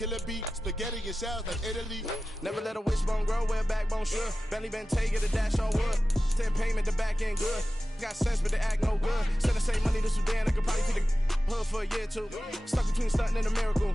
Killer beat, spaghetti and shells like Italy. Never let a wishbone grow where a backbone should. Bentley Bentayga, the dash on wood. 10 payment, the back end good. Got sense, but they act no good. Send the same money to Sudan, I could probably see the hood for a year or two. Stuck between stunting and a miracle.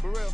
For real.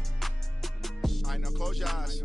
All right, now close your eyes.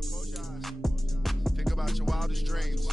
Think about your wildest dreams.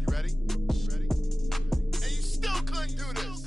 You ready? And you still couldn't do this.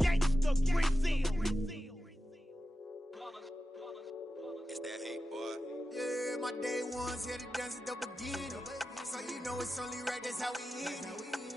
Gangsta Brazil. It's that hate, boy. Yeah, my day ones here to dance at the beginning. So you know it's only right, that's how we end it.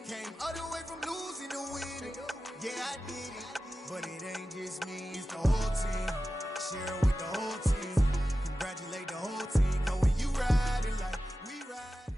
Came all the way from losing to winning. Yeah, I did it. But it ain't just me, it's the whole team. Share it with the whole team. Congratulate the whole team. Cause when you ride it like we ride it.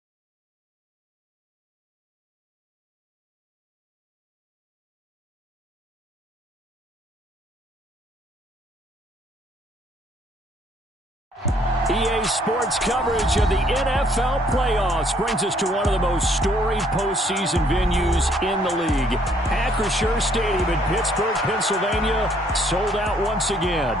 EA Sports coverage of the NFL playoffs brings us to one of the most storied postseason venues in the league. Acrisure Stadium in Pittsburgh, Pennsylvania, sold out once again.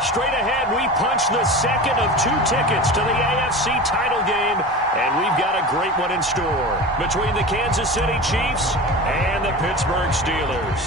Straight ahead, we punch the second of 2 tickets to the AFC title game, and we've got a great one in store between the Kansas City Chiefs and the Pittsburgh Steelers.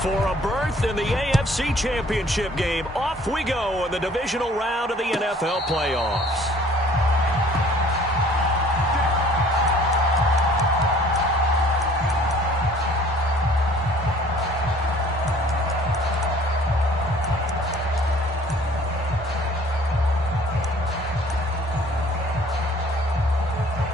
For a berth in the AFC Championship game, off we go in the divisional round of the NFL playoffs.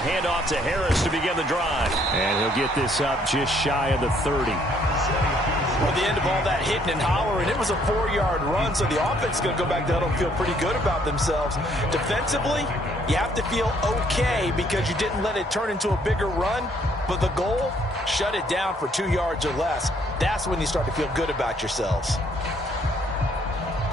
Handoff to Harris to begin the drive. And he'll get this up just shy of the 30. Well, the end of all that hitting and hollering, it was a 4-yard run, so the offense is going to go back to huddle and feel pretty good about themselves. Defensively, you have to feel okay because you didn't let it turn into a bigger run, but the goal, shut it down for 2 yards or less. That's when you start to feel good about yourselves.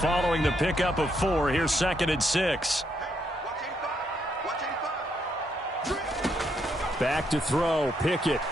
Following the pickup of 4, here's 2nd and 6. Back to throw, Pickett.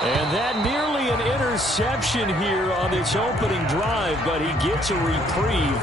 And that nearly an interception here on this opening drive, but he gets a reprieve.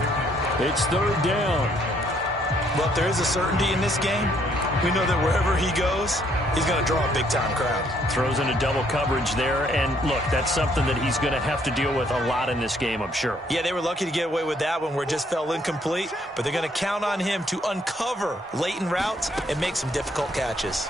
It's 3rd down. Well, if there is a certainty in this game, we know that wherever he goes, he's going to draw a big-time crowd. Throws into double coverage there, and look, that's something that he's going to have to deal with a lot in this game, I'm sure. Yeah, they were lucky to get away with that one where it just fell incomplete, but they're going to count on him to uncover latent routes and make some difficult catches.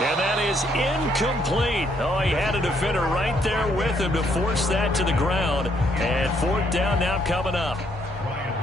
And that is incomplete. Oh, he had a defender right there with him to force that to the ground. And 4th down now coming up.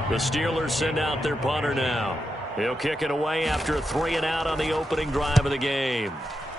The Steelers send out their punter now. He'll kick it away after a 3-and-out on the opening drive of the game.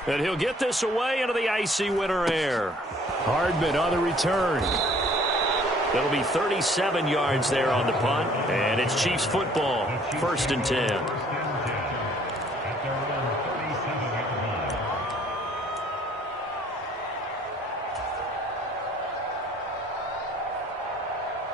And he'll get this away into the icy winter air. Hardman on the return. It'll be 37 yards there on the punt. And it's Chiefs football. 1st and 10.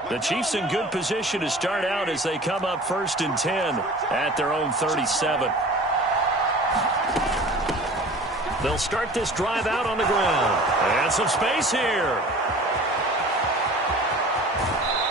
The Chiefs in good position to start out as they come up 1st and 10 at their own 37. They'll start this drive out on the ground. And some space here.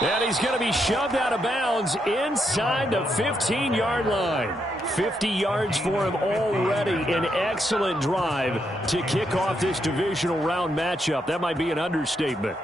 And he's going to be shoved out of bounds inside the 15-yard line. 50 yards for him already. An excellent drive to kick off this divisional round matchup. That might be an understatement.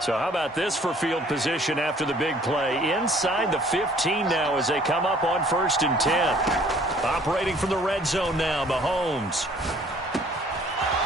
So how about this for field position after the big play? Inside the 15 now as they come up on 1st and 10. Operating from the red zone now, Mahomes.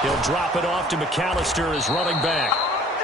He'll drop it off to McAllister as running back.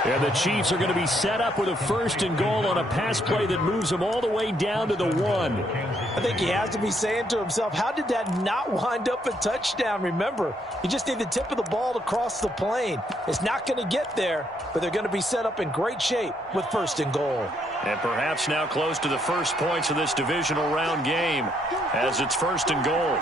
And the Chiefs are going to be set up with a 1st and goal on a pass play that moves them all the way down to the 1. I think he has to be saying to himself, how did that not wind up a touchdown? Remember, you just need the tip of the ball to cross the plane. It's not going to get there, but they're going to be set up in great shape with 1st and goal. And perhaps now close to the first points of this divisional round game as it's 1st and goal.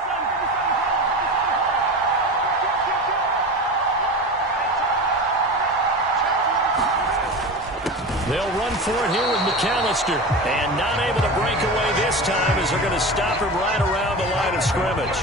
They'll run for it here with McAllister. And not able to break away this time as they're going to stop him right around the line of scrimmage.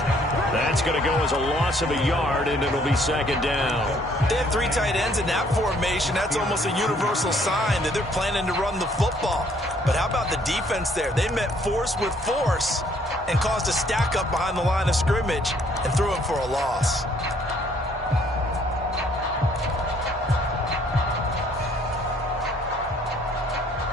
That's going to go as a loss of a yard, and it'll be 2nd down. They have 3 tight ends in that formation. That's almost a universal sign that they're planning to run the football. But how about the defense there? They met force with force and caused a stack up behind the line of scrimmage and threw him for a loss.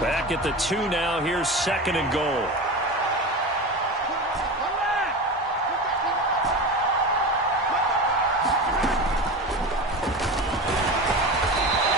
Back at the 2 now. Here's 2nd and goal.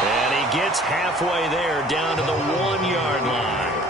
And he gets halfway there down to the 1-yard line.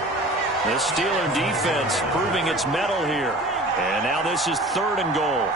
The Steeler defense proving its mettle here. And now this is 3rd and goal.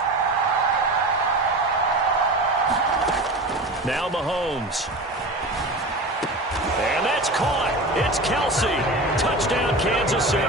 Now Mahomes. And that's caught. It's Kelsey. Touchdown, Kansas City. A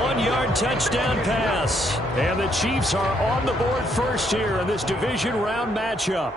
1-yard touchdown pass. And the Chiefs are on the board first here in this division round matchup.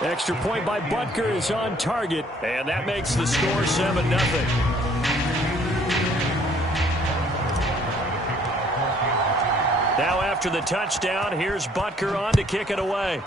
Extra point by Butker is on target. And that makes the score 7-0. Now after the touchdown, here's Butker on to kick it away.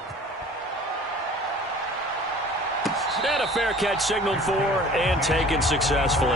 And a fair catch signaled for and taken successfully.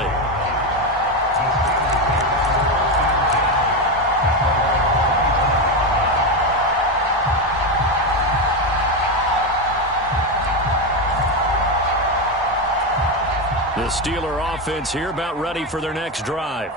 The Steeler offense here about ready for their next drive.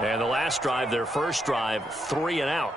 And the last drive, their first drive, 3 and out.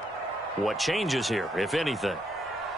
What changes here, if anything?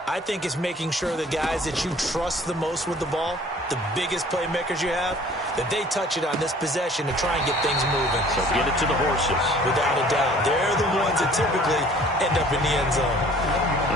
I think it's making sure the guys that you trust the most with the ball, the biggest playmakers you have, that they touch it on this possession to try and get things moving. So get it to the horses. Without a doubt. They're the ones that typically end up in the end zone.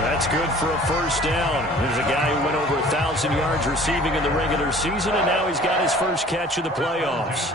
That's good for a 1st down. There's a guy who went over 1,000 yards receiving in the regular season, and now he's got his first catch of the playoffs.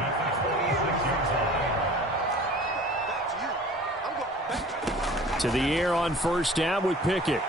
To the air on 1st down with Pickett.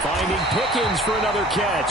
Finding Pickens for another catch.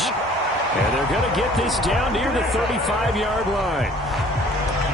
And they're going to get this down near the 35-yard line.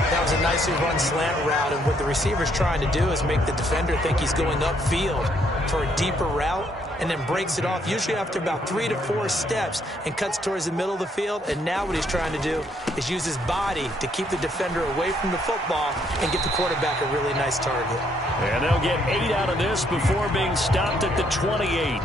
That was a nicely run slant route, and what the receiver's trying to do is make the defender think he's going upfield for a deeper route, and then breaks it off, usually after about 3 to 4 steps, and cuts towards the middle of the field. And now what he's trying to do is use his body to keep the defender away from the football and get the quarterback a really nice target. And they'll get 8 out of this before being stopped at the 28.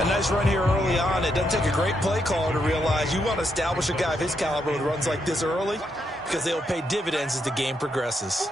A nice run here early on. It doesn't take a great play caller to realize you want to establish a guy of his caliber with runs like this early, because they'll pay dividends as the game progresses.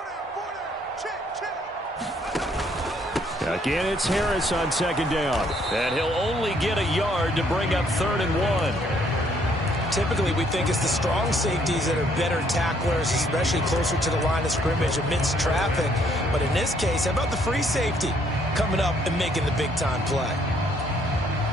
Again, it's Harris on 2nd down. And he'll only get a yard to bring up 3rd and 1. Typically, we think it's the strong safeties that are better tacklers, especially closer to the line of scrimmage amidst traffic. But in this case, how about the free safety coming up and making the big-time play?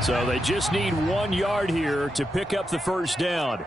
So they just need 1 yard here to pick up the 1st down.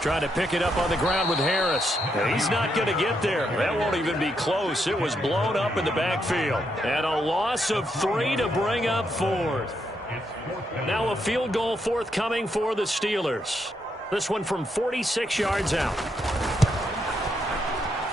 Trying to pick it up on the ground with Harris. He's not going to get there. That won't even be close. It was blown up in the backfield. And a loss of 3 to bring up 4th. Now a field goal forthcoming for the Steelers. This one from 46 yards out.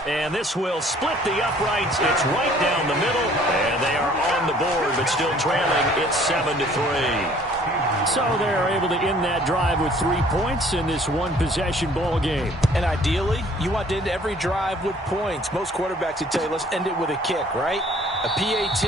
And this will split the uprights. It's right down the middle. And they are on the board, but still trailing. It's 7-3. So they're able to end that drive with 3 points in this one-possession ball game. And ideally, you want to end every drive with points. Most quarterbacks would tell you, let's end it with a kick, right? A PAT,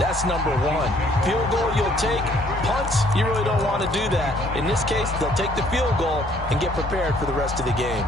that's number one. Field goal you'll take. Punts, you really don't want to do that. In this case, they'll take the field goal and get prepared for the rest of the game.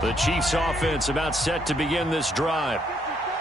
The Chiefs offense about set to begin this drive.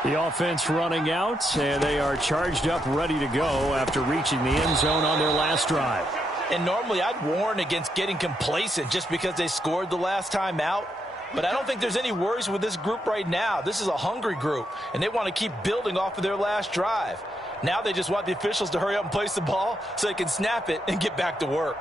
The offense running out, and they are charged up, ready to go after reaching the end zone on their last drive. And normally I'd warn against getting complacent just because they scored the last time out. But I don't think there's any worries with this group right now. This is a hungry group, and they want to keep building off of their last drive. Now they just want the officials to hurry up and place the ball so they can snap it and get back to work.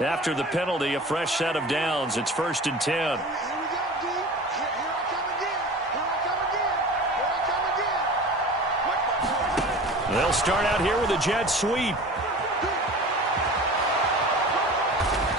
After the penalty, a fresh set of downs. It's 1st and 10. They'll start out here with a jet sweep.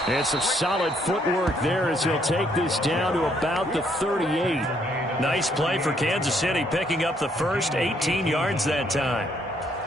And some solid footwork there as he'll take this down to about the 38. Nice play for Kansas City, picking up the first 18 yards that time.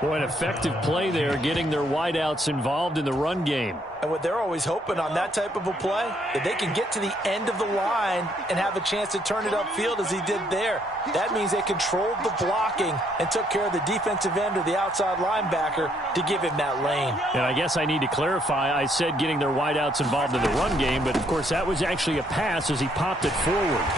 Boy, an effective play there, getting their wideouts involved in the run game. And what they're always hoping on that type of a play, that they can get to the end of the line and have a chance to turn it upfield as he did there. That means they controlled the blocking and took care of the defensive end or the outside linebacker to give him that lane. And I guess I need to clarify, I said getting their wideouts involved in the run game, but of course that was actually a pass as he popped it forward.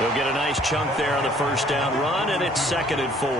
He'll get a nice chunk there on the first down run, and it's 2nd and 4.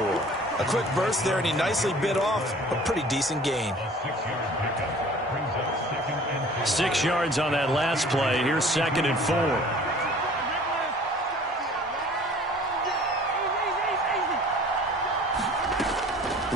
A quick burst there, and he nicely bit off a pretty decent gain. 6 yards on that last play. Here's 2nd and 4.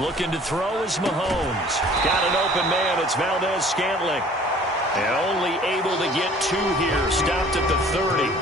Looking to throw is Mahomes. Got an open man. It's Valdez-Scantling. And only able to get 2 here. Stopped at the 30.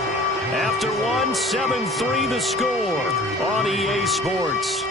After one, 7-3 the score on EA Sports.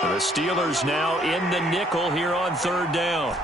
The Steelers now in the nickel here on 3rd down.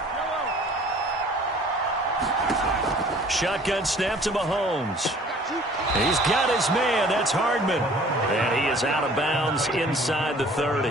Shotgun snap to Mahomes. He's got his man. That's Hardman. And he is out of bounds inside the 30.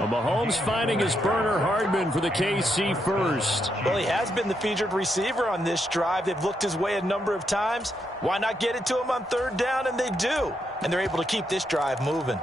Well, Mahomes finding his burner, Hardman, for the KC first. Well, he has been the featured receiver on this drive. They've looked his way a number of times. Why not get it to him on 3rd down? And they do. And they're able to keep this drive moving.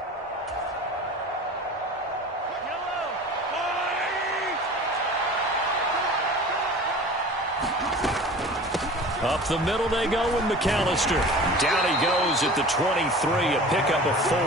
Up the middle they go with McAllister. Down he goes at the 23, a pickup of 4.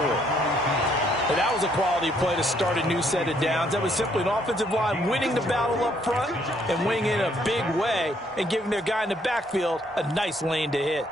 And that was a quality play to start a new set of downs. That was simply an offensive line winning the battle up front and winning in a big way and giving their guy in the backfield a nice lane to hit.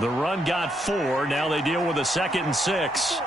The run got 4. Now they deal with a 2nd and 6.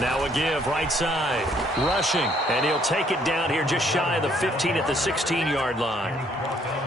Now a give, right side, rushing, and he'll take it down here just shy of the 15 at the 16-yard line.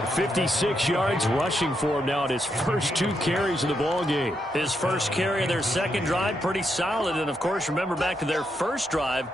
56 yards rushing for him now at his first 2 carries of the ball game. His first carry of their second drive, pretty solid, and of course, remember back to their first drive,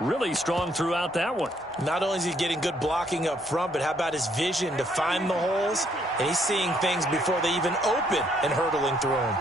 really strong throughout that one. Not only is he getting good blocking up front, but how about his vision to find the holes? And he's seeing things before they even open and hurtling through them.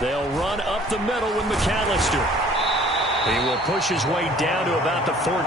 They'll run up the middle with McAllister. He will push his way down to about the 14.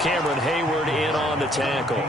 Cameron Hayward in on the tackle.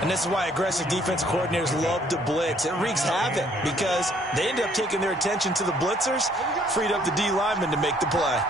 And this is why aggressive defense coordinators love to blitz. It wreaks havoc because they end up taking their attention to the blitzers, freed up the D lineman to make the play.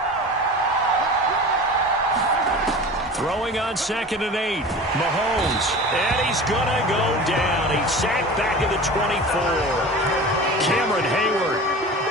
Throwing on 2nd and 8. Mahomes. And he's going to go down. He's sacked back at the 24. Cameron Hayward.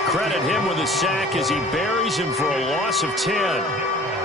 Credit him with a sack as he buries him for a loss of 10.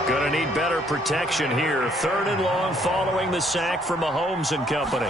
Going to need better protection here. 3rd and long following the sack for Mahomes and company.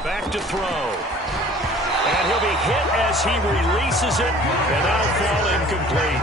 Back to throw. And he'll be hit as he releases it, and that'll fall incomplete.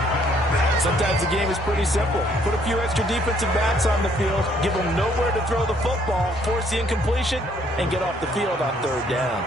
Sometimes the game is pretty simple. Put a few extra defensive backs on the field, give them nowhere to throw the football, force the incompletion, and get off the field on third down.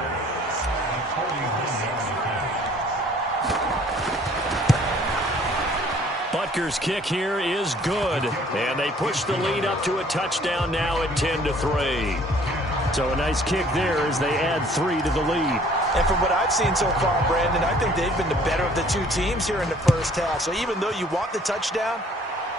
Butker's kick here is good, and they push the lead up to a touchdown now at 10-3. So a nice kick there as they add 3 to the lead. And from what I've seen so far, Brandon, I think they've been the better of the two teams here in the first half. So even though you want the touchdown,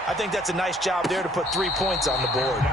I think that's a nice job there to put 3 points on the board.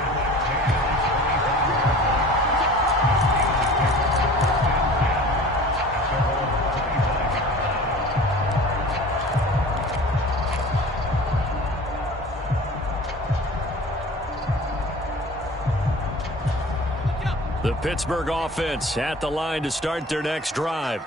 The Pittsburgh offense at the line to start their next drive.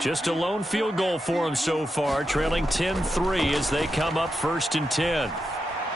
Just a lone field goal for them so far, trailing 10-3 as they come up 1st and 10.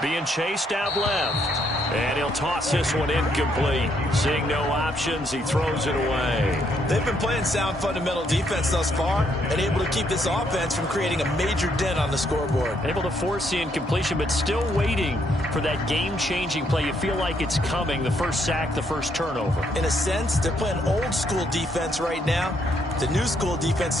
Being chased out left, and he'll toss this one incomplete. Seeing no options, he throws it away. They've been playing sound fundamental defense thus far and able to keep this offense from creating a major dent on the scoreboard. Able to force the incompletion, but still waiting for that game-changing play. You feel like it's coming, the first sack, the first turnover. In a sense, they're playing old-school defense right now. The new school defense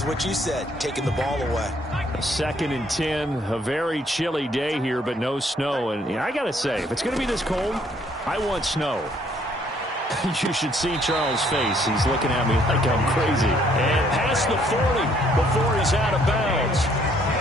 is what you said, taking the ball away. 2nd and 10, a very chilly day here, but no snow. And I got to say, if it's going to be this cold, I want snow. You should see Charles' face. He's looking at me like I'm crazy. And past the 40 before he's out of bounds.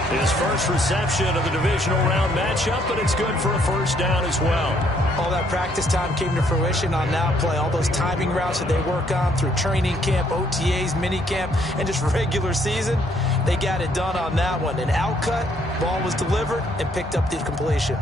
His first reception of the divisional round matchup, but it's good for a first down as well. All that practice time came to fruition on that play. All those timing routes that they work on through training camp, OTAs, mini camp, and just regular season, they got it done on that one. An outcut, ball was delivered, and picked up the completion.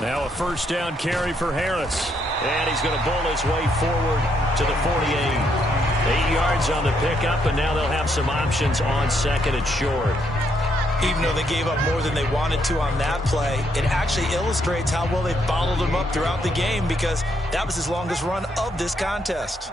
Now a first down carry for Harris. And he's going to bowl his way forward to the 48. 8 yards on the pickup, and now they'll have some options on 2nd and short. Even though they gave up more than they wanted to on that play, it actually illustrates how well they bottled them up throughout the game because that was his longest run of this contest.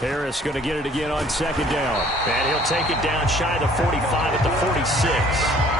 Harris going to get it again on 2nd down. And he'll take it down shy of the 45 at the 46.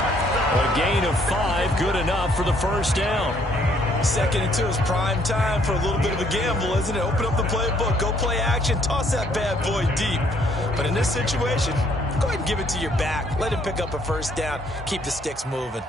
A gain of 5, good enough for the first down. 2nd and 2 is prime time for a little bit of a gamble, isn't it? Open up the playbook, go play action, toss that bad boy deep. But in this situation, go ahead and give it to your back. Let him pick up a first down. Keep the sticks moving.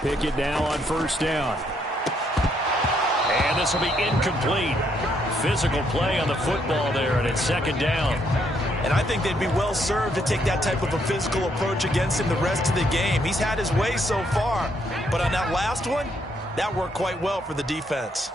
Pickett now on first down. And this will be incomplete. Physical play on the football there, and it's 2nd down. And I think they'd be well served to take that type of a physical approach against him the rest of the game. He's had his way so far, but on that last one, that worked quite well for the defense.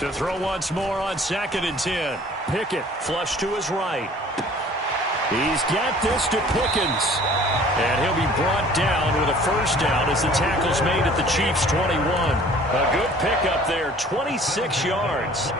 To throw once more on 2nd and 10. Pickett flush to his right. He's got this to Pickens. And he'll be brought down with a first down as the tackle's made at the Chiefs' 21. A good pickup there, 26 yards.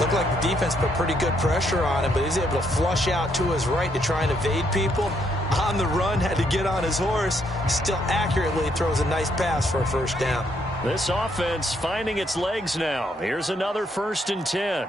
Looked like the defense put pretty good pressure on him, but he's able to flush out to his right to try and evade people. On the run, had to get on his horse. Still accurately throws a nice pass for a first down. This offense finding its legs now. Here's another 1st and 10.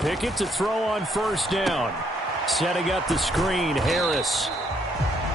Pickett to throw on first down. Setting up the screen, Harris.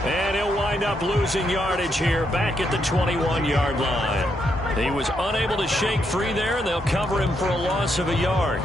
And he'll wind up losing yardage here back at the 21-yard line. He was unable to shake free there, and they'll cover him for a loss of a yard.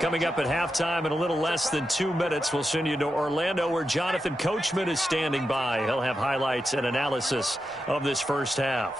Coming up at halftime in a little less than 2 minutes, we'll send you to Orlando where Jonathan Coachman is standing by. He'll have highlights and analysis of this first half.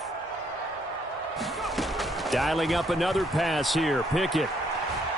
Dialing up another pass here. Pickett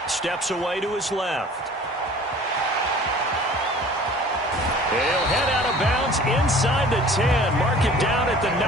steps away to his left. He'll head out of bounds inside the 10. Mark it down at the 9.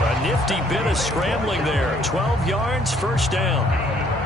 A nifty bit of scrambling there. 12 yards, first down.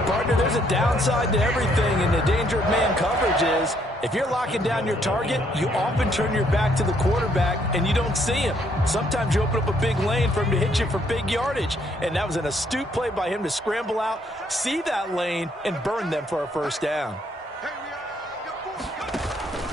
Partner, there's a downside to everything, and the danger of man coverage is if you're locking down your target, you often turn your back to the quarterback and you don't see him. Sometimes you open up a big lane for him to hit you for big yardage, and that was an astute play by him to scramble out, see that lane, and burn them for a first down.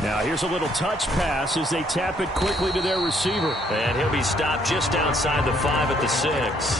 Now here's a little touch pass as they tap it quickly to their receiver. And he'll be stopped just outside the 5 at the 6.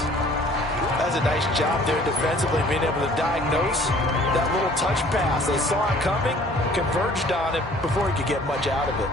That's a nice job there defensively, being able to diagnose that little touch pass. They saw it coming, converged on it before he could get much out of it.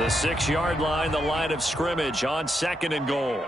The 6-yard line, the line of scrimmage on 2nd and goal.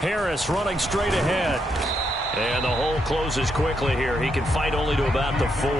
Harris running straight ahead. And the hole closes quickly here. He can fight only to about the 4.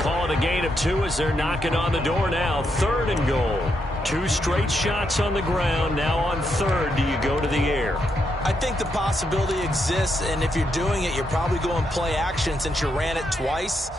Call it a gain of 2 as they're knocking on the door now. 3rd and goal. 2 straight shots on the ground. Now on 3rd, do you go to the air? I think the possibility exists, and if you're doing it, you're probably going play action since you ran it twice.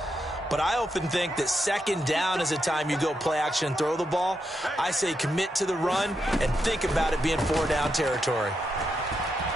But I often think that 2nd down is a time you go play action and throw the ball. I say commit to the run and think about it being 4-down territory.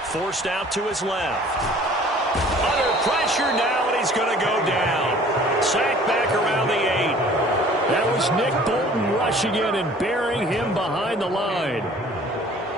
Forced out to his left. Under pressure now, and he's going to go down. Sacked back around the 8. That was Nick Bolton rushing in and burying him behind the line.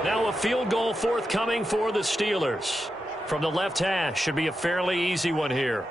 Now a field goal forthcoming for the Steelers. From the left hash, should be a fairly easy one here.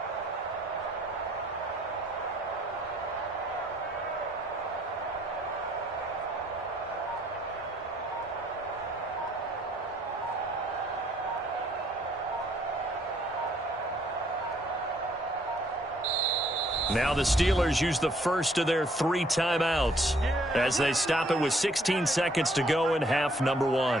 Now the Steelers use the first of their 3 timeouts as they stop it with 16 seconds to go in half number 1.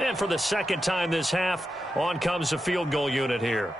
And for the second time this half, on comes the field goal unit here.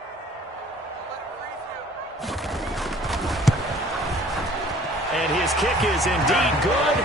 And his kick is indeed good.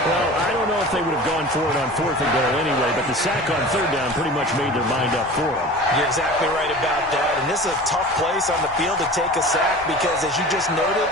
Well, I don't know if they would have gone for it on 4th and goal anyway, but the sack on 3rd down pretty much made their mind up for them. You're exactly right about that, and this is a tough place on the field to take a sack because, as you just noted,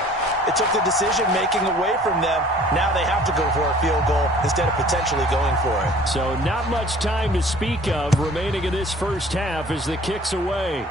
it took the decision-making away from them. Now they have to go for a field goal instead of potentially going for it. So not much time to speak of remaining in this first half as the kick's away.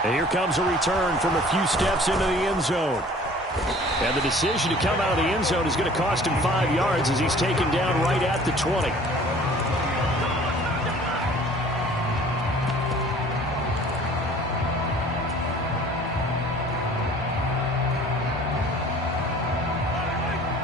And here comes a return from a few steps into the end zone. And the decision to come out of the end zone is going to cost him 5 yards as he's taken down right at the 20.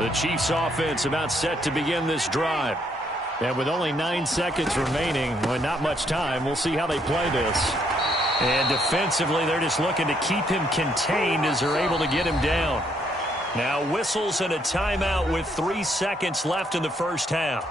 The Chiefs offense about set to begin this drive. And with only 9 seconds remaining, well, not much time, we'll see how they play this. And defensively, they're just looking to keep him contained as they're able to get him down. Now whistles and a timeout with 3 seconds left in the first half.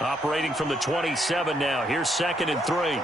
Operating from the 27 now. Here's 2nd and 3.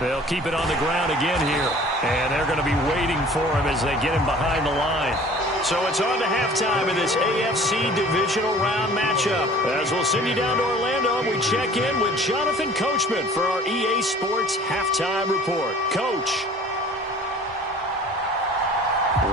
They'll keep it on the ground again here. And they're going to be waiting for him as they get him behind the line. So it's on to halftime in this AFC divisional round matchup. As we'll send you down to Orlando, we check in with Jonathan Coachman for our EA Sports Halftime Report. Coach.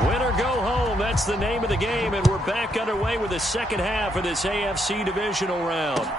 Win or go home, that's the name of the game, and we're back underway with the second half of this AFC divisional round.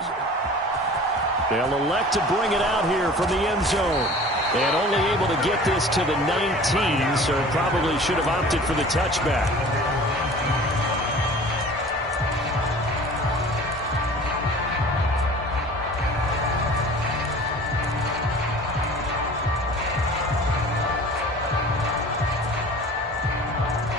They'll elect to bring it out here from the end zone. And only able to get this to the 19, so probably should have opted for the touchback.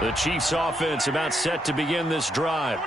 The Chiefs offense about set to begin this drive.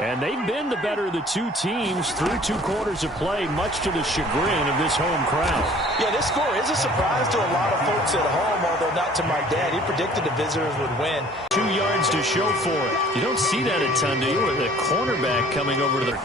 And they've been the better of the 2 teams through 2 quarters of play, much to the chagrin of this home crowd. Yeah, this score is a surprise to a lot of folks at home, although not to my dad. He predicted the visitors would win. 2 yards to show for it. You don't see that a ton, do you? With the cornerback coming over to the...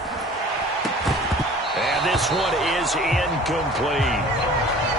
And this one is incomplete.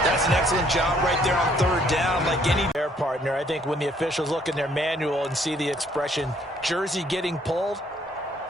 That's an excellent job right there on third down. Like any their partner, I think when the officials look in their manual and see the expression, jersey getting pulled,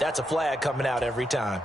that's a flag coming out every time.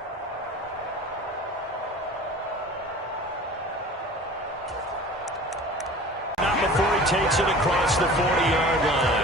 Not before he takes it across the 40-yard line.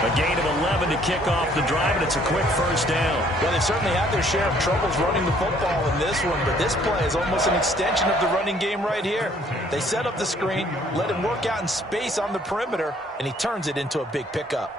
A gain of 11 to kick off the drive, and it's a quick first down. Well, they've certainly had their share of troubles running the football in this one, but this play is almost an extension of the running game right here. They set up the screen, let him work out in space on the perimeter, and he turns it into a big pickup.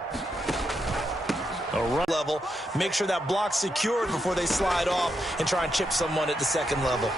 A run level, make sure that block's secured before they slide off and try and chip someone at the second level.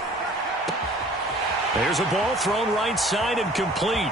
There's a ball thrown right side and complete.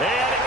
And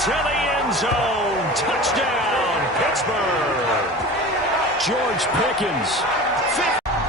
into the end zone. Touchdown, Pittsburgh. George Pickens.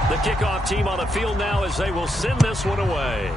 The kickoff team on the field now as they will send this one away.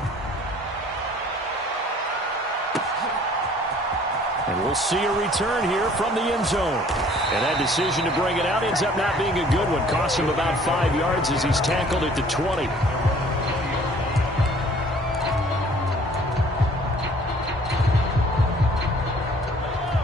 And we'll see a return here from the end zone. And that decision to bring it out ends up not being a good one. Cost him about 5 yards as he's tackled at the 20.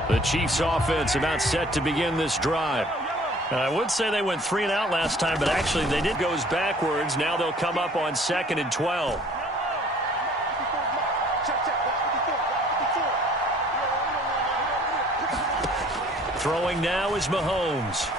The Chiefs offense about set to begin this drive. I would say they went 3 and out last time, but actually they did goes backwards. Now they'll come up on 2nd and 12. Throwing now is Mahomes.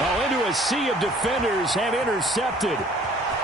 Oh, into a sea of defenders and intercepted.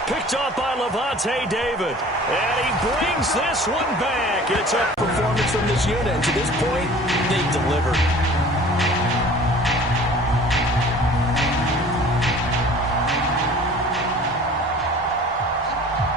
Picked off by Lavonte David. And he brings this one back. It's a performance from this unit. And to this point, they delivered.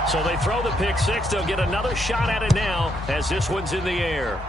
So they throw the pick six. They'll get another shot at it now as this one's in the air.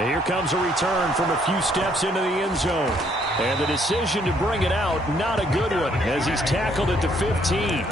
And here comes a return from a few steps into the end zone. And the decision to bring it out, not a good one, as he's tackled at the 15.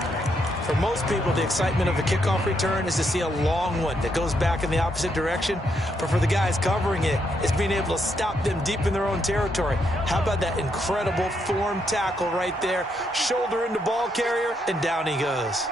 For most people, the excitement of a kickoff return is to see a long one that goes back in the opposite direction. But for the guys covering it, it's being able to stop them deep in their own territory. How about that incredible form tackle right there? Shoulder into ball carrier, and down he goes.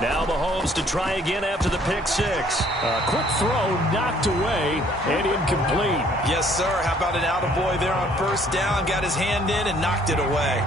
Now Mahomes to try again after the pick six. A quick throw knocked away and incomplete. Yes, sir. How about an attaboy there on first down? Got his hand in and knocked it away.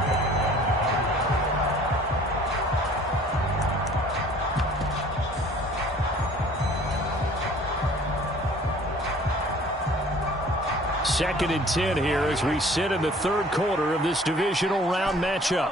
Second and 10 here as we sit in the third quarter of this divisional round matchup.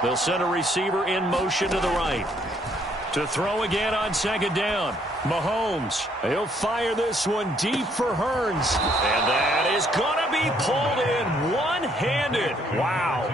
They'll send a receiver in motion to the right. To throw again on second down. Mahomes. He'll fire this one deep for Hearns. And that is going to be pulled in one-handed. Wow.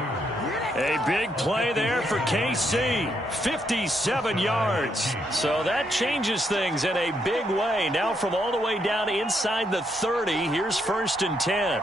A big play there for KC. 57 yards. So that changes things in a big way. Now from all the way down inside the 30, here's 1st and 10.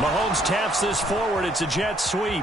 Mahomes taps this forward. It's a jet sweep.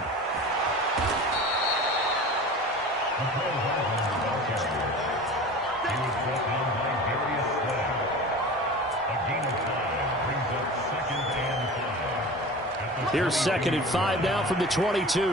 Here's 2nd and 5 now from the 22.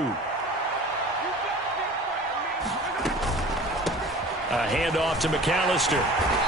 A handoff to McAllister.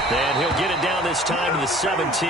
And he'll get it down this time to the 17.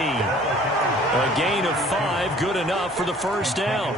A gain of 5, good enough for the first down.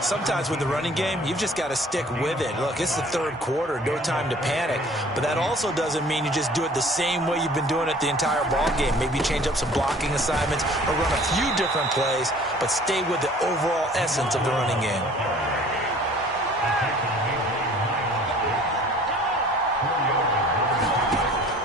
Sometimes with the running game, you've just got to stick with it. Look, it's the third quarter, no time to panic. But that also doesn't mean you just do it the same way you've been doing it the entire ball game. Maybe change up some blocking assignments or run a few different plays, but stay with the overall essence of the running game.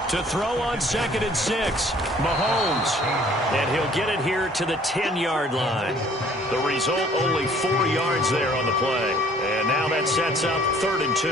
To throw on 2nd and 6, Mahomes. And he'll get it here to the 10-yard line. The result, only 4 yards there on the play. And now that sets up 3rd and 2.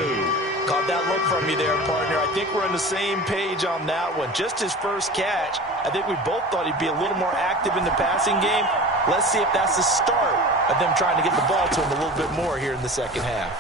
Caught that look from you there, partner. I think we're on the same page on that one. Just his first catch. I think we both thought he'd be a little more active in the passing game. Let's see if that's the start of them trying to get the ball to him a little bit more here in the second half.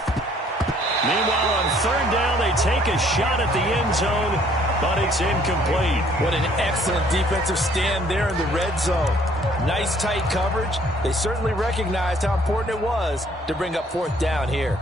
Meanwhile, on third down, they take a shot at the end zone, but it's incomplete. What an excellent defensive stand there in the red zone. Nice tight coverage. They certainly recognized how important it was to bring up fourth down here.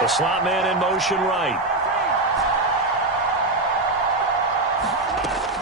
The slot man in motion right.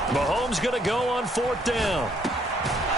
Mahomes going to go on fourth down.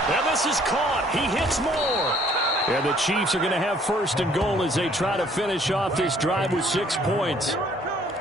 And this is caught. He hits more. And the Chiefs are going to have first and goal as they try to finish off this drive with 6 points.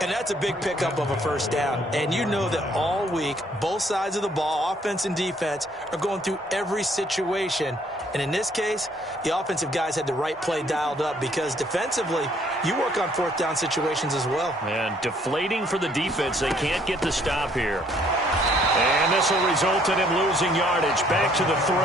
And that's a big pickup of a first down. And you know that all week, both sides of the ball, offense and defense, are going through every situation. And in this case, the offensive guys had the right play dialed up because defensively, you work on fourth down situations as well. And deflating for the defense. They can't get the stop here. And this will result in him losing yardage. Back to the 3.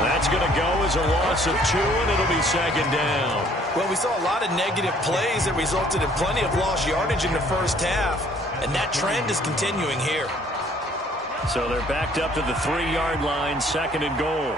That's going to go as a loss of 2, and it'll be second down. Well, we saw a lot of negative plays that resulted in plenty of lost yardage in the first half, and that trend is continuing here. So they're backed up to the 3-yard line, second and goal.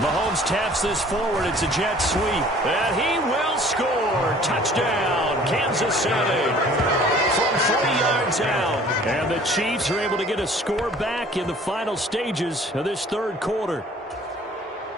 Mahomes taps this forward. It's a jet sweep. And he will score. Touchdown, Kansas City. From 40 yards out. And the Chiefs are able to get a score back in the final stages of this third quarter.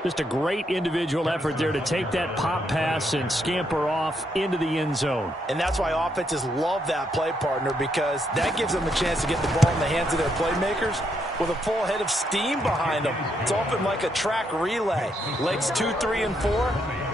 Just a great individual effort there to take that pop pass and scamper off into the end zone. And that's why offenses love that play, partner, because that gives them a chance to get the ball in the hands of their playmakers with a full head of steam behind them. It's often like a track relay. Legs 2, 3, and 4.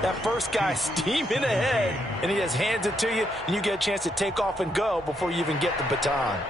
That first guy steaming ahead, and he just hands it to you, and you get a chance to take off and go before you even get the baton.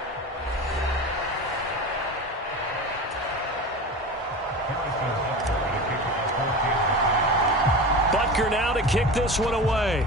Butker now to kick this one away.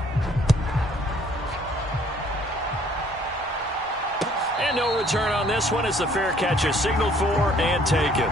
And no return on this one as the fair catch is signaled for and taken.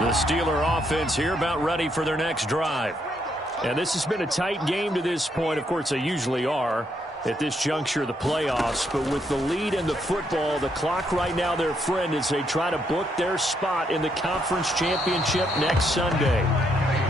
The Steeler offense here about ready for their next drive. And this has been a tight game to this point. Of course, they usually are at this juncture of the playoffs. But with the lead in the football, the clock right now their friend as they try to book their spot in the conference championship next Sunday.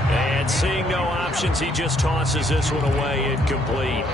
And seeing no options, he just tosses this one away incomplete.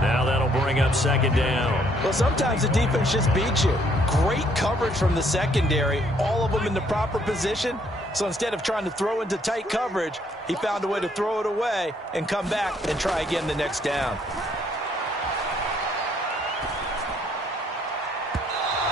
Now that'll bring up second down. Well, sometimes the defense just beats you. Great coverage from the secondary, all of them in the proper position. So instead of trying to throw into tight coverage, he found a way to throw it away and come back and try again the next down.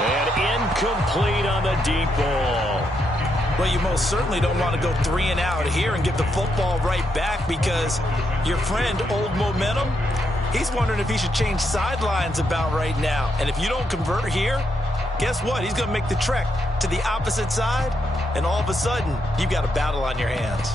And incomplete on the deep ball. Well, you most certainly don't want to go 3 and out here and get the football right back because your friend, Old Momentum, he's wondering if he should change sidelines about right now. And if you don't convert here, guess what? He's going to make the trek to the opposite side, and all of a sudden, you've got a battle on your hands.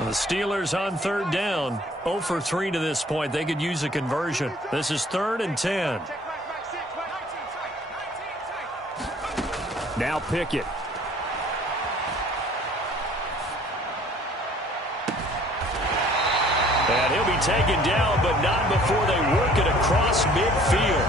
The Steelers on third down, 0 for 3 to this point. They could use a conversion. This is 3rd and 10. Now Pickett. And he'll be taken down, but not before they work it across midfield.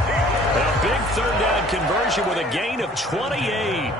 A big third down conversion with a gain of 28.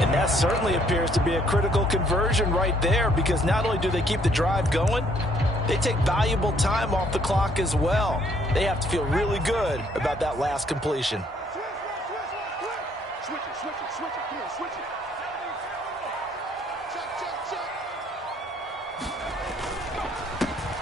And that certainly appears to be a critical conversion right there because not only do they keep the drive going, they take valuable time off the clock as well. They have to feel really good about that last completion.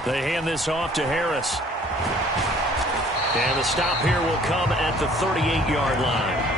They hand this off to Harris. And the stop here will come at the 38-yard line.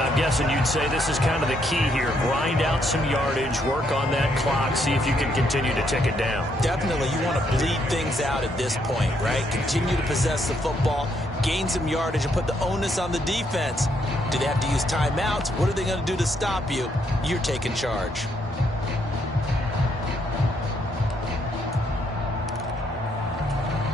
I'm guessing you'd say this is kind of the key here. Grind out some yardage, work on that clock, see if you can continue to tick it down. Definitely, you want to bleed things out at this point, right? Continue to possess the football, gain some yardage, and put the onus on the defense. Do they have to use timeouts? What are they going to do to stop you? You're taking charge.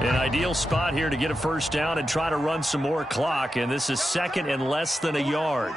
An ideal spot here to get a first down and try to run some more clock, and this is second and less than a yard.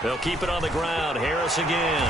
They'll keep it on the ground. Harris again.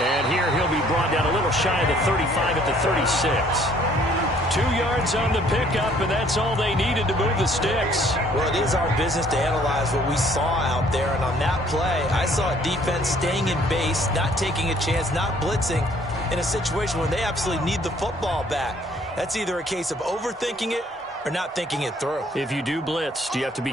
And here he'll be brought down a little shy of the 35 at the 36. 2 yards on the pickup, and that's all they needed to move the sticks. Well, it is our business to analyze what we saw out there, and on that play, I saw a defense staying in base, not taking a chance, not blitzing, in a situation where they absolutely need the football back. That's either a case of overthinking it or not thinking it through. If you do blitz, do you have to be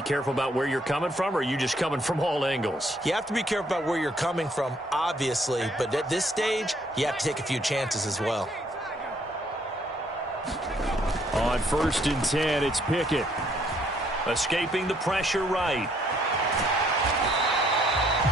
careful about where you're coming from, or are you just coming from all angles? You have to be careful about where you're coming from, obviously, but at this stage, you have to take a few chances as well. On 1st and 10, it's Pickett. Escaping the pressure right.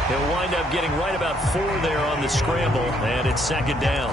He'll wind up getting right about 4 there on the scramble, and it's 2nd down.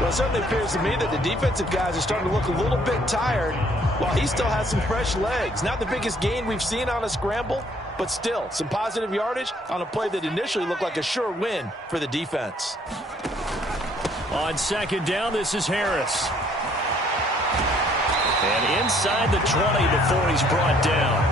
Well, it certainly appears to me that the defensive guys are starting to look a little bit tired while he still has some fresh legs. Not the biggest gain we've seen on a scramble, but still some positive yardage on a play that initially looked like a sure win for the defense. On 2nd down, this is Harris. And inside the 20 before he's brought down.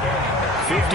53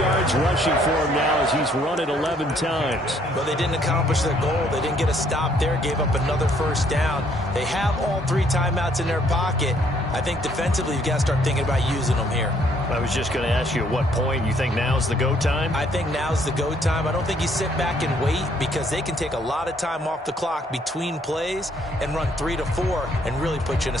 yards rushing for him now as he's run it 11 times. Well, they didn't accomplish their goal. They didn't get a stop there, gave up another first down. They have all 3 timeouts in their pocket. I think defensively you've got to start thinking about using them here. I was just going to ask you at what point you think now's the go time? I think now's the go time. I don't think you sit back and wait because they can take a lot of time off the clock between plays and run 3 to 4 and really put you in a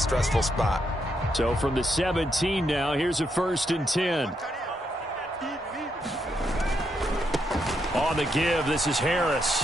stressful spot. So from the 17 now, here's a 1st and 10. On the give, this is Harris.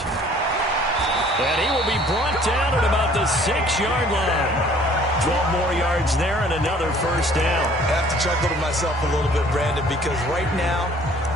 And he will be brought down at about the 6-yard line. 12 more yards there and another first down. I have to chuckle to myself a little bit, Brandon, because right now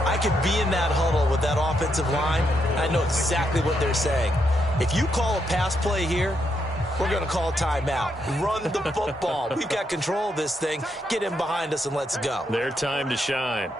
I could be in that huddle with that offensive line. I know exactly what they're saying. If you call a pass play here, we're going to call timeout. Run the football. We've got control of this thing. Get in behind us and let's go. Their time to shine.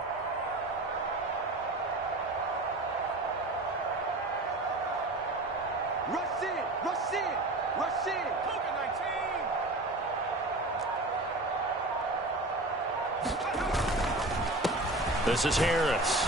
This is Harris.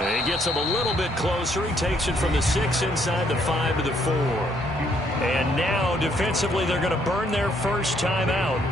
And he gets him a little bit closer. He takes it from the 6 inside the 5 to the 4. And now, defensively, they're going to burn their first time out.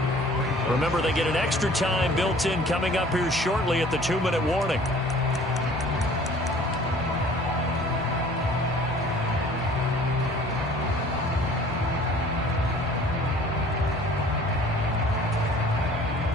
Remember, they get an extra time built in coming up here shortly at the 2-minute warning.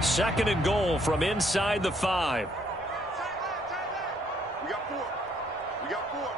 Second and goal from inside the 5. We got 4. We got 4.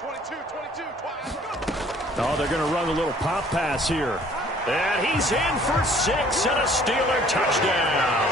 22, 22, 20. Oh, they're going to run a little pop pass here. And he's in for 6 and a Steeler touchdown.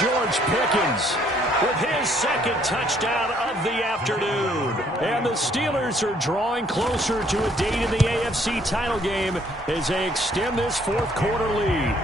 George Pickens with his 2nd touchdown of the afternoon. And the Steelers are drawing closer to a date in the AFC title game as they extend this 4th quarter lead.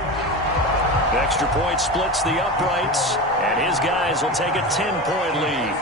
The extra point splits the uprights, and his guys will take a 10-point lead.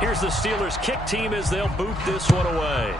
Here's the Steelers kick team as they'll boot this one away.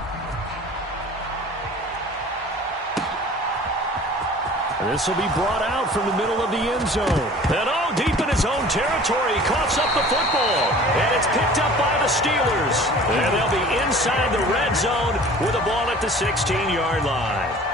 And this will be brought out from the middle of the end zone. And oh, deep in his own territory, he coughs up the football. And it's picked up by the Steelers. And they'll be inside the red zone with a ball at the 16-yard line.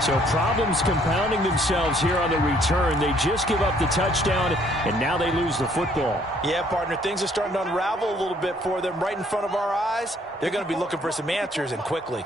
So problems compounding themselves here on the return. They just give up the touchdown, and now they lose the football. Yeah, partner, things are starting to unravel a little bit for them right in front of our eyes. They're going to be looking for some answers, and quickly.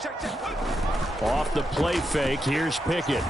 Off the play fake, here's Pickett.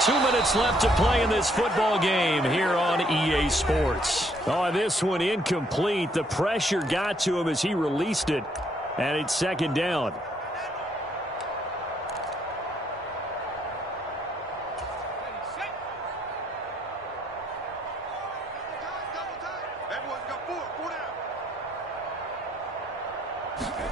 2 minutes left to play in this football game here on EA Sports. Oh, this one incomplete. The pressure got to him as he released it, and it's second down.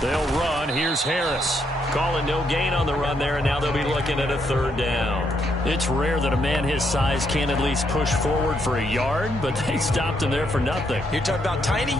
They'll run. Here's Harris. Calling no gain on the run there, and now they'll be looking at a third down. It's rare that a man his size can't at least push forward for a yard, but they stopped him there for nothing. You're talking about Tiny?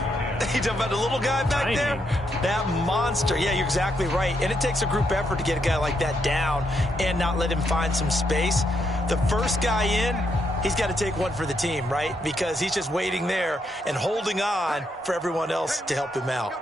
You're talking about the little guy back Tiny. there? That monster. Yeah, you're exactly right. And it takes a group effort to get a guy like that down and not let him find some space. The first guy in, he's got to take one for the team, right? Because he's just waiting there and holding on for everyone else to help him out.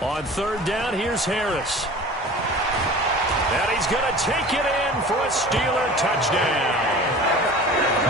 On third down, here's Harris. And he's going to take it in for a Steeler touchdown.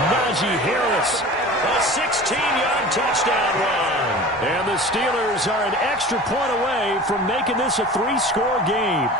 Najee Harris, a 16-yard touchdown run. And the Steelers are an extra point away from making this a 3-score game.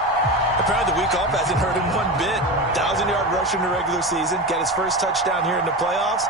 Apparently the week off hasn't hurt him one bit. 1,000-yard rusher in the regular season. Got his first touchdown here in the playoffs.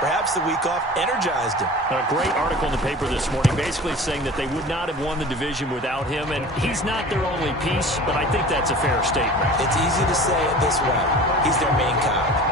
Perhaps the week off energized him. A great article in the paper this morning basically saying that they would not have won the division without him, and he's not their only piece, but I think that's a fair statement. It's easy to say it this way. He's their main cog.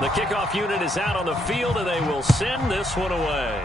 The kickoff unit is out on the field, and they will send this one away.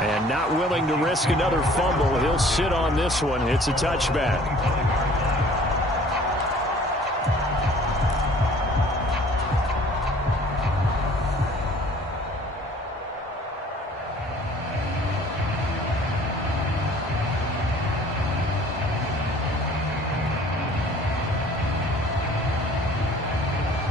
And not willing to risk another fumble, he'll sit on this one. It's a touchback.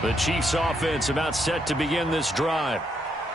The Chiefs offense about set to begin this drive.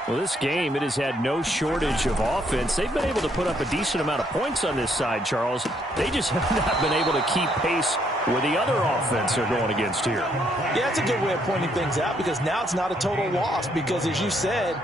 Well, this game, it has had no shortage of offense. They've been able to put up a decent amount of points on this side, Charles. They just have not been able to keep pace with the other offense they're going against here. Yeah, that's a good way of pointing things out because now it's not a total loss because, as you said,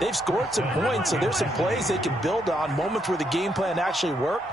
they've scored some points, so there's some plays they can build on, moments where the game plan actually worked.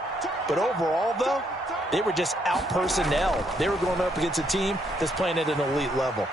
But overall, though, they were just out-personnel. They were going up against a team that's playing at an elite level.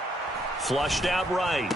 Flushed out right.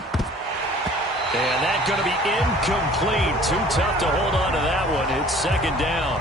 And that's going to be incomplete. Too tough to hold on to that one. It's second down.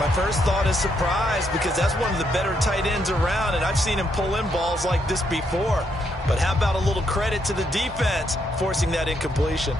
My first thought is surprise because that's one of the better tight ends around, and I've seen him pull in balls like this before. But how about a little credit to the defense forcing that incompletion?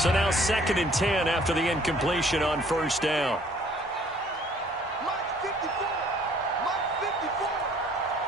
So now 2nd and 10 after the incompletion on first down. Mike 54. Mike 54.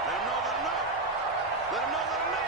Let him know, let him know. Let him know, let him know.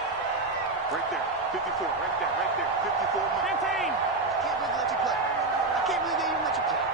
Right there. 54. Right there. Right there. 54. Mike. 15. I can't believe they let you play. I can't believe they even let you play.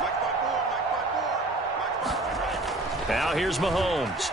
Mike 54. Mike 54. Mike 54. Now here's Mahomes.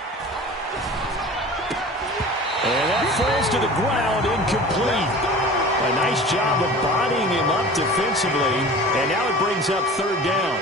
And that falls to the ground, incomplete. A nice job of bodying him up defensively, and now it brings up third down.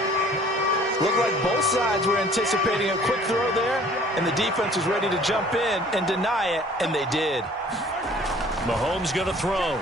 Looked like both sides were anticipating a quick throw there, and the defense was ready to jump in and deny it, and they did. Mahomes going to throw.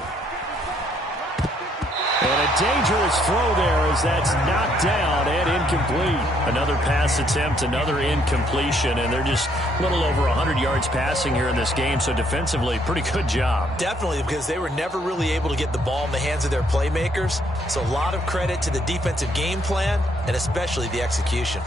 And a dangerous throw there as that's knocked down and incomplete. Another pass attempt, another incompletion, and they're just a little over 100 yards passing here in this game, so defensively, pretty good job. Definitely, because they were never really able to get the ball in the hands of their playmakers, so a lot of credit to the defensive game plan and especially the execution.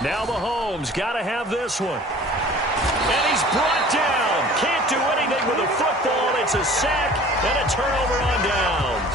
Now Mahomes got to have this one. And he's brought down. Can't do anything with the football. It's a sack and a turnover on downs.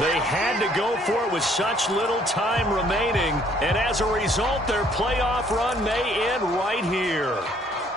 They had to go for it with such little time remaining, and as a result, their playoff run may end right here.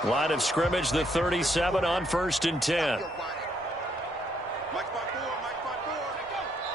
Line of scrimmage, the 37 on 1st and 10.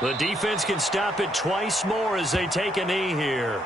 The defense can stop it twice more as they take a knee here.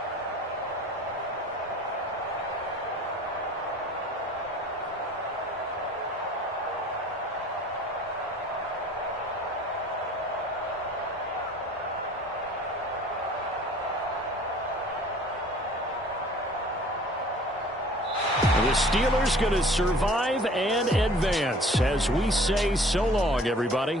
The Steelers going to survive and advance as we say so long, everybody.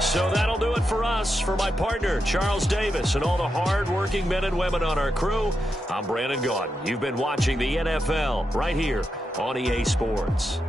So that'll do it for us. For my partner, Charles Davis, and all the hard-working men and women on our crew, I'm Brandon Gaudin. You've been watching the NFL right here on EA Sports.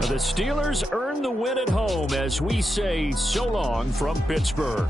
The Steelers earn the win at home as we say so long from Pittsburgh.